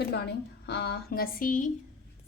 Good morning. Ngasi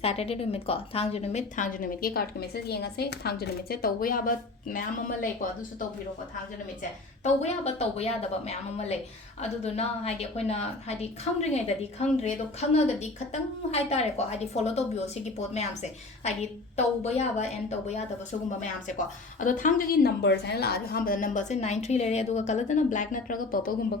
Saturday numit ko thangju numit ki card ki message yenga se thangju numit se tawbu ya ba ma'am ama lay ko adu su tawbiro ko thangju numit se tawbu ya da ba ma'am ama lay adu do na haidi akoina haidi khangringai da di khangre do khanga ga di khatang hai tare ko haidi follow to bio si ki pot ma'am se haidi tawbu ya ba and tawbu ya da ba sugumba ma'am se ko adu thangju ki numbers hai la adu ham ba number se 93 le re adu ga color na black na traga purple gumba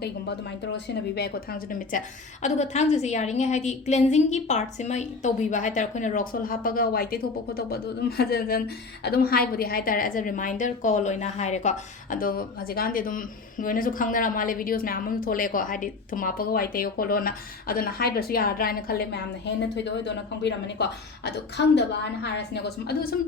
kai gumba do mai tro se na bi ba ko thangju numit se adu ga thangju se yaringe haidi cleansing ki part se mai tawbi ba hai tar akoina rock salt hapaga white to pop to badu dum hajan adum hai budi hai tar as a reminder call oina hai re ko ado hajigan de dum loina su khangna male videos me amam thole ko haidi thuma paga white yo ko lona aduna hai ba su ya dra na khalle me amna hen na thoi do na khangbi ramani ko ado khangda ba na haras ne ko sum adu sum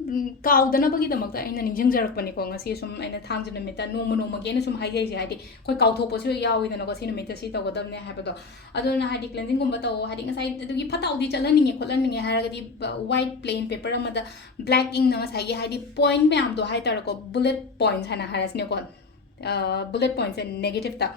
kaw dana bagi damak ta aina ningjing jarak pani ko ngasi sum aina thangjina meta no mo ge na sum hai jai haidi koi kaw thop su yawi na ko sin meta si to godam ne hai ba do aduna haidi cleansing gumba to haidi ngasai du gi phataw di chalani nge kholan nge ha ga di white plain paper amada black ink na ngasai gi haidi point me am do hai tar ko bullet points hana haras ne ko bullet points and negative ta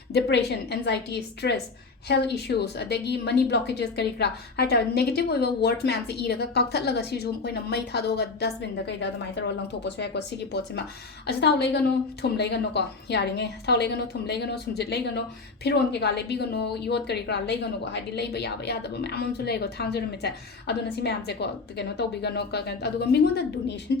depression anxiety stress health issues adagi money blockages kari kra haita negative oiba words ma'am se iraga kakthat laga si jum koina mai thado ga dustbin da kai da mai taro lang thopo so ko sigi pot sima asataw legano thum legano ko yaringe taw legano thum legano sumjit legano phiron ke ga lebi gano yot kari kra legano ko haidi leiba ya da ma'am am su lego thangjer me cha aduna si ma'am se ko keno to bi gano ka aduga mingon da donation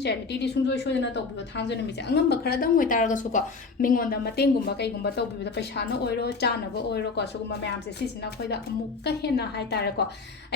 charity di sungjo sho na to bi thangjer me cha angam ba khara dang wai tar ga su ko mingon da mateng gumba kai gumba to bi da paisa na oiro chana ba oiro ko su gumba ma'am sisina khoida amuk ka hena hai tare ko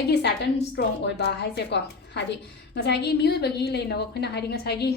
agi Saturn strong oi ba hai se ko hadi ngasai gi miui bagi leina ko khina hadi ngasai gi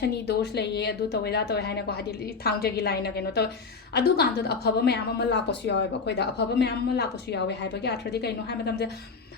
shani dosh leiye adu to weda to hai na ko hadi thangje gi laina keno to adu kan to afaba ma'am ama la ko su yawe ba khoida afaba ma'am ama la ko su yawe hai ba gi athra di kaino hai matam je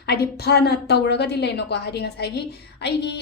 hadi phana tawraga di leino ko hadi ngasai gi ai gi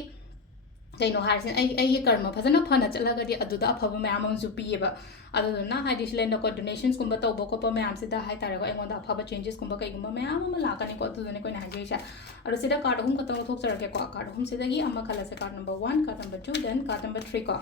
kaino harsin ai karma phajana phana chalaga di adu da afaba ma'am am ju piye ba adu na hadi silenda ko donations kumba to boko pa ma'am sida hai tare ko engon da afaba changes kumba kai gumba ma'am am la ka ni ko tu ne ko na hage sha adu sida card hum ko to thok char ke ko card hum sida gi amma khala se card number 1 card number 2 then card number 3 ko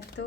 atu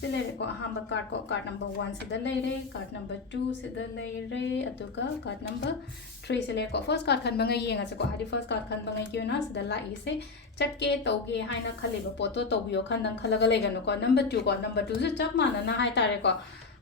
sile ko hamba card number 1 sida lei re card number 2 sida lei re atuka card number 3 sile ko first card khan bangai yenga se ko hadi first card khan bangai kyo na sida la ise chatke toge haina khale ba poto tobiyo khan dang khalaga legano ko number 2 se chap mana na hai tare ko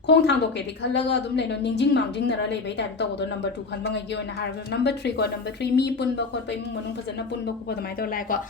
khong thang do ke di khalaga dum leino ningjing mangjing nara le bai tar to do number 2 khan bangai kyo na har number 3 ko number 3 mi pun ba ko pai mung manung phajana pun ba ko mai to lai ko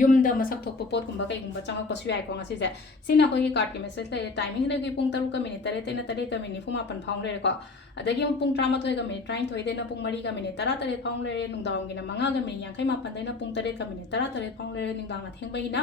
yum da masak thok pot kum ba kai kum ba chang ko su ai ko ngasi se sina ko gi card ki message le timing le gi pung 3 ka minute tare te na tare ka minute fuma pan phang le ko adagi pung 33 ka minute 33 de na pung 3 ka minute tara tare phang le nung dawng gi na manga ga minute yankai ma pan de na pung 3 ka minute tara tare phang le ning dang na theng bai na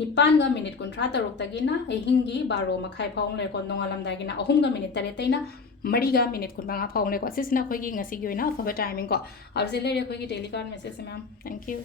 nipan ga minute kun 33 ta gi na hingi 12 makhai phang le ko nongalam da gi na ahum ga minute tare te na mariga minute kun banga phang le ko sisna khoi gi ngasi gi na fa timing ko aur se le khoi gi daily card message ma'am thank you